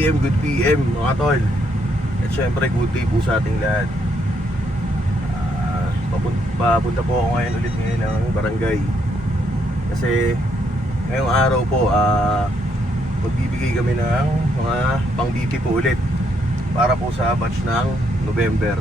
AM, good PM mga tol. At syempre good day po sa ating lahat. Papunta po ako ngayon ulit ng barangay. Kasi ngayong araw po magbibigay kami ng mga pang-BP po ulit para po sa batch ng November.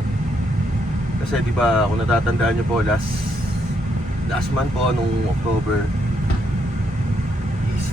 Kasi di ba kung natatandaan nyo po last month po nung October is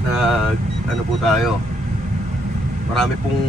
ano po tayo, marami pong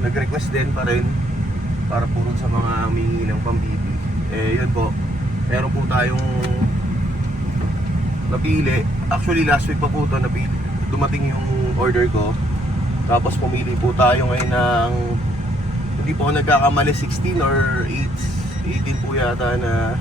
nag-request din pa rin para po sa mga humingi ng pang-BP. Yun po, meron po tayong napili. Actually last week pa po ito dumating yung order ko. Tapos pumili po tayo ngayon ng, hindi po ako nagkakamali, 16 or 18 po yata na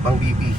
pang-BP.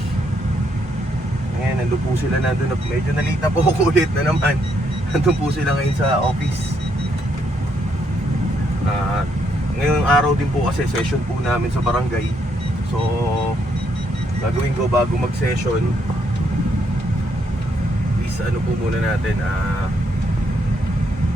Ngayon, nandun po sila medyo nalita po ako ulit na naman. Nandun po sila ngayon sa office. Ngayong araw din po kasi session po namin sa barangay. So, gagawin ko bago mag-session is ano po muna natin,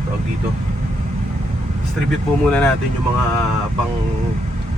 tawag dito, distribute po muna natin yung mga pang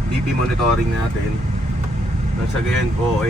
BP monitoring natin. Nang sa gayon po,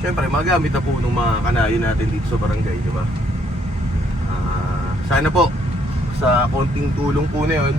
syempre magamit na po ng mga kanayo natin dito sa barangay, di ba? Sana po sa konting tulong po na yun,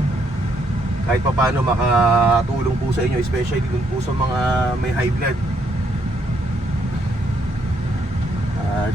kahit pa paano makatulong po sa inyo, especially dun po sa mga may high blood.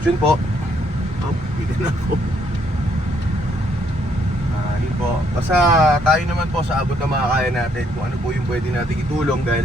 Yun po. Dito na ako. Yun po. Basta tayo naman po sa abot na makakaya natin kung ano po yung pwede natin itulong. Gaya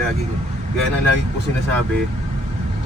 na lagi po sinasabi,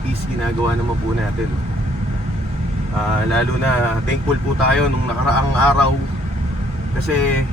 is ginagawa naman po natin. Lalo na thankful po tayo nung nakaraang araw kasi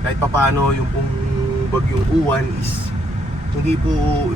kahit papano yung pong bagyong Uwan is ibig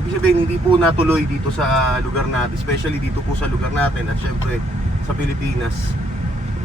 sabihin hindi po natuloy dito sa lugar natin, especially dito po sa lugar natin at syempre sa Pilipinas.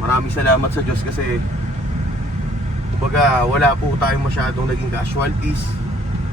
Maraming salamat sa Diyos kasi kumbaga wala po tayong masyadong naging casualties,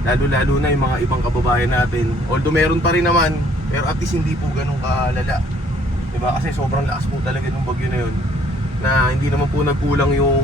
lalo na yung mga ibang kababayan natin. Although meron pa rin naman, pero at least hindi po ganun kalala, diba? Kasi sobrang lakas po talaga ng bagyo na yun, na hindi naman po nagkulang yung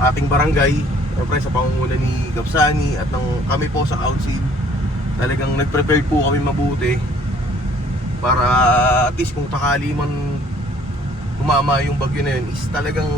ating barangay, siyempre sa pangunguna ni Kapsani at kami po sa council. Talagang nag-prepare po kami mabuti para at least kung takali man tumama yung bagyo na yun is talagang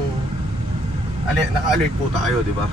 naka-alert po tayo, diba?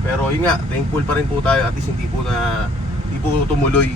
Pero yun nga, thankful pa rin po tayo at least hindi po tumuloy.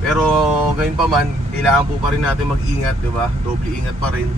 Pero gayon pa man, kailangan po pa rin natin mag-ingat, diba? Doble ingat pa rin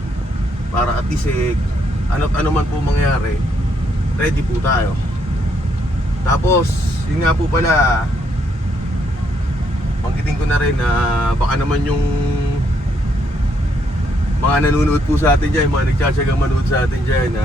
para at least ano man po mangyari, ready po tayo. Tapos, yun nga po pala, banggitin ko na rin na baka naman yung mga nanonood po sa atin dyan, mga nagtsatsagang manood sa atin dyan,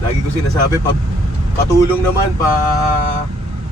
lagi ko sinasabi, patulong naman,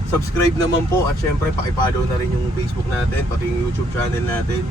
subscribe naman po at syempre paki-follow na rin yung Facebook natin, pati yung YouTube channel natin,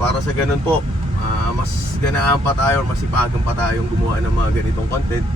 para sa ganun po mas ganaan pa tayo, mas sipagan pa tayong gumawa ng mga ganitong content.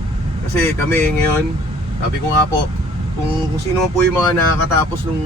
Kasi kami ngayon, sabi ko nga po, kung sino po yung mga nakakatapos ng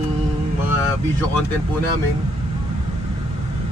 mga video content po namin,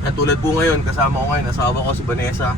at tulad po ngayon, kasama ko ngayon, asawa ko si Vanessa.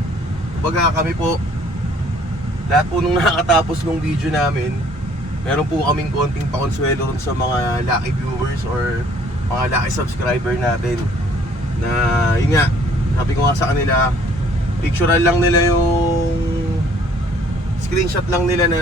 Kumbaga kami po, lahat po nung nakakatapos ng video namin, meron po kaming konting pakonsuelo sa mga lucky viewers or mga lucky subscriber natin. Na yun nga, sabi ko nga sa kanila, picturean lang nila yung screenshot lang nila na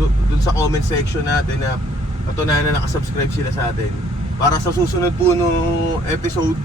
dun sa comment section natin na patunayan na nakasubscribe sila sa atin. Para sa susunod po nung episode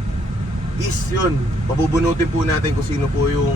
is yun, pabubunutin po natin kung sino po yung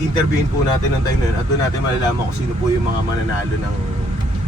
interviewin po natin ng time na yun. At doon natin malalaman kung sino po yung mga mananalo ng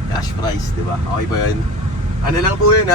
cash prize, diba? Okay ba yun? Ano lang po yun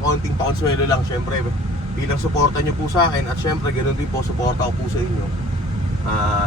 konting pakonsuelo lang. Syempre bilang suporta nyo po sa akin at syempre ganoon din po suporta ko po sa inyo.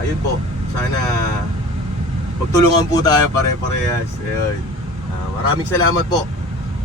Yun po, sana magtulungan po tayo pare-parehas. Ayun. Maraming salamat po.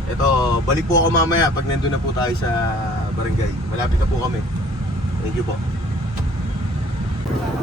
Ito, balik po ako mamaya pag nandun na po tayo sa barangay. Malapit na po kami. Thank you po.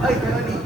Ay, Melanie.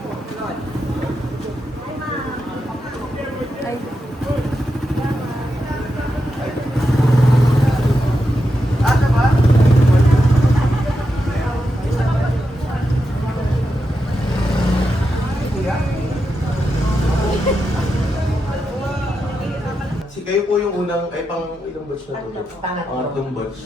pang ilang batch na to? Pangatlong batch.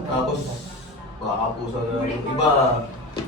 Tapos, baka po sa yung iba,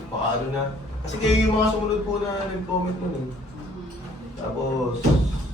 baka ano na. Kasi kayo yung mga sumunod po na nag-comment nun eh. Tapos,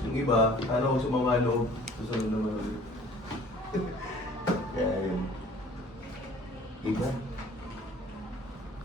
yung iba, ano kung sumama loob, susunod naman ulit. Kaya yun. Iba.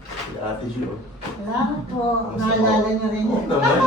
Si Ate Gio. Salamat po. Naalala niyo rin. Oo naman.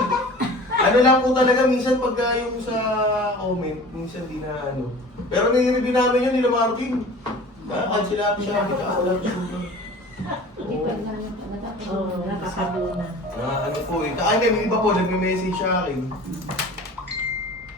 Ano lang po talaga, minsan pagka yung sa comment, minsan di na ano. Pero nai-review namin yun nila Marvin. Nakakansila siya kami wala siya. Oo, nakakaduna. Ano po eh. Kaya may iba po, nagme-message sa akin.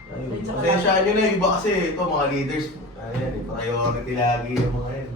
Ayun. Pasensya nyo na, yung iba kasi ito, mga leaders. Ayan, priority lagi yung mga yan.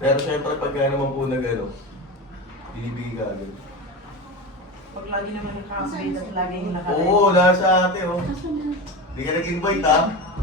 Pero syempre, pagka naman po nag-ano, binibigay ka agad. Pag lagi naman yung kakabit at lagi yung nakabit. Oo, nasa ate oh. Hindi ka nag-invite ha?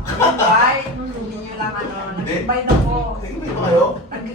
Invite, hindi nyo lang ano, nag-invite ako. Nag-invite pa kayo?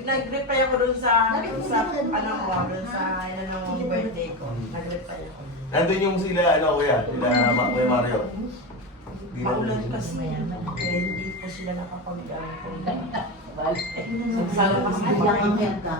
Nag-reply ako dun sa ano mo, dun sa birthday ko. Nag-reply ako. Nandun yung sila, ano kuya, sila Kuya Mario. Hindi na Maulan kasi, hindi po sila nakapag-ano. Nagsala kasi Ang ang ganda.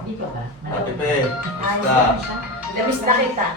Dito ba? Ate Pe, basta. Namiss na kita.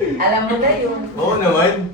Alam mo na yun. Oo naman.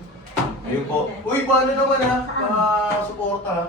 Ayun po. Uy, paano naman ha? Pa-suporta ha?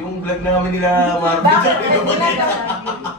Yung vlog namin nila Marvin. Bakit?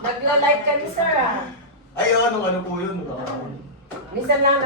Nagla-like ka ni sir ah. Ay, anong ano po yun? Minsan lang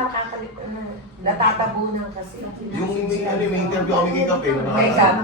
natatabunan kasi. Yung may interview kami kay Kape. Kay Kap.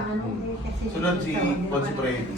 Sunod si Ponce Freddy.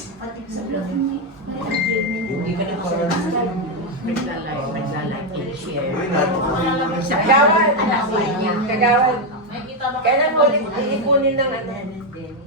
Hindi ka na parang nagla-like, i-share. Uy, nato. Kagawad! Kagawad! Kailan mo ulit iipunin ng ano?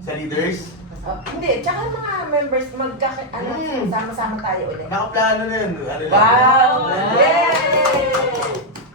Sa leaders? Hindi, tsaka mga members, sama-sama tayo ulit. Nakaplano na yun. Ano lang? Wow! Yay!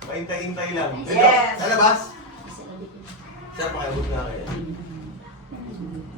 Paintay-intay lang. Yes. Sa labas? Sir, pakiabot nga kayo.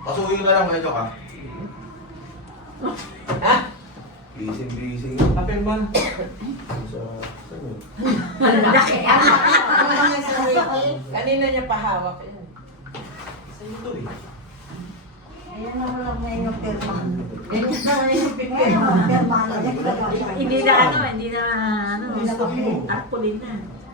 Pasukin ka lang kayo, Chok ha? Ha? Busy. Kapil man. Sa... Saan yun? Kanina niya pahawak yun. Sa ito eh. Ayan na lang ngayon yung pirma. Ganyan na nga yung pipin. Ngayon ang pirma na. Hindi na tarpaulin na.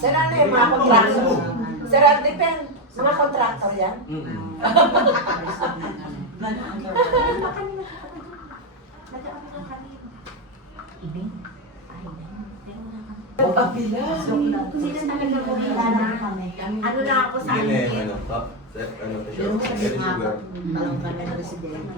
Sir, ano yung mga kontraktor? Sir, depend. Mga kontraktor yan? Pagpapila. Sila talaga po kailangan kami. Ano na ako sa Hindi na akin? yung ano, top, set, ano, Pero t-shirt. kasi Very nga sugar. parang kami na residente.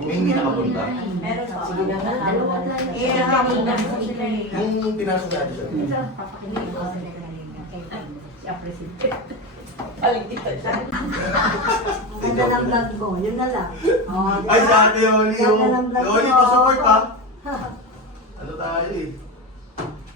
May hindi nakapunta. Meron pa. Sige na nga. Eh, habang na po sila eh. Yung pinasok natin siya. Siya president. Paligditan siya. Ang galang vlog ko, yun na lang. Oh, di ba? Ay, sa ate Yoli, Ang galang vlog Yoli, ko. pa-support ha. Ano tayo eh.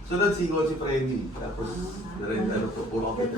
Sunod si Freddy. Tapos, ano po, puro kapit.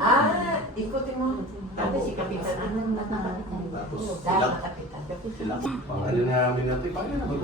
Ah, ikutin mo. Dati si Kapitan. Tapos, Dahil Kapitan. sila. Pang ano namin natin, paano naman?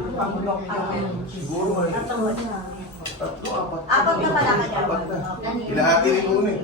Siguro ay, tatlo, apat. Apat na pala kayo. Apat na. Ilahati rin muna eh.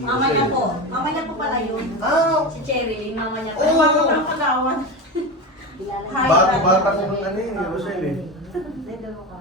Mamaya po. Mamaya po pala yun. Ah, Si Cherry, mamaya po. oo. Ang kagawan. Bata ko ng ano yun, Rosel eh. Dalawa ka.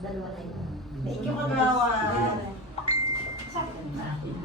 Dalawa na yun. Thank you, kagawan.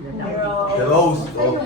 The Rose. Oh.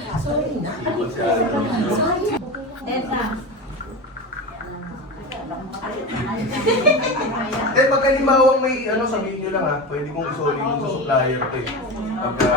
Ikot siya. Eta. Eh, pag halimbawang may ano, sabihin nyo lang ha, pwede kong isoli yung sa supplier to eh. Pagka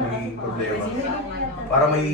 may problema. Para may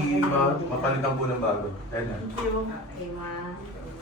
mapalitan po ng bago. Ayan na.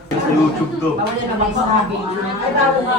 Sa YouTube to. Wala naman sabi. Ay, bago nga.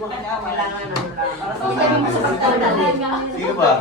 Kailangan Sino ba?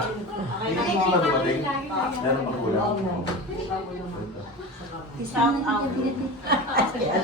Hindi mo ba dumating? Meron pa kulang. Shout out.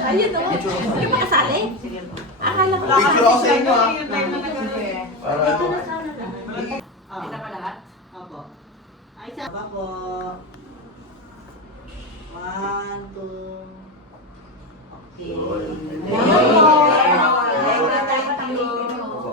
Ayun o. Hindi mo kasali? Akala ko. Picture ako sa inyo ha. Para ito. Kita pa lahat? Opo. Ay, sa baba po. 1, 2. Okay. Yun. Thank you.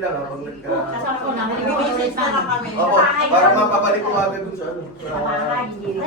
lang ha, pag nagka... Kasama ko na. Nag-visit na lang kami. Oo, para mapabalik ko agad dun sa ano. Sa bahay, hindi rin.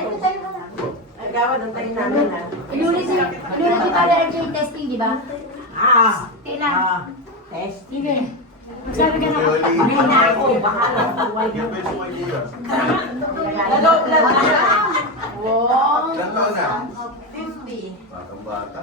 Ay, gawa doon tayo namin ha. Inulit si Pare RJ testing, di ba? Tila. Test. Sige. Sabi ka na. May na ako. Bahala. Yung peso ko idea. Naloblan na. Wow. Ilan taon na? 50. Batang bata.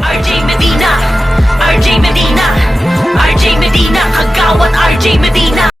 RJ Medina, RJ Medina, RJ Medina, Kagawad RJ Medina.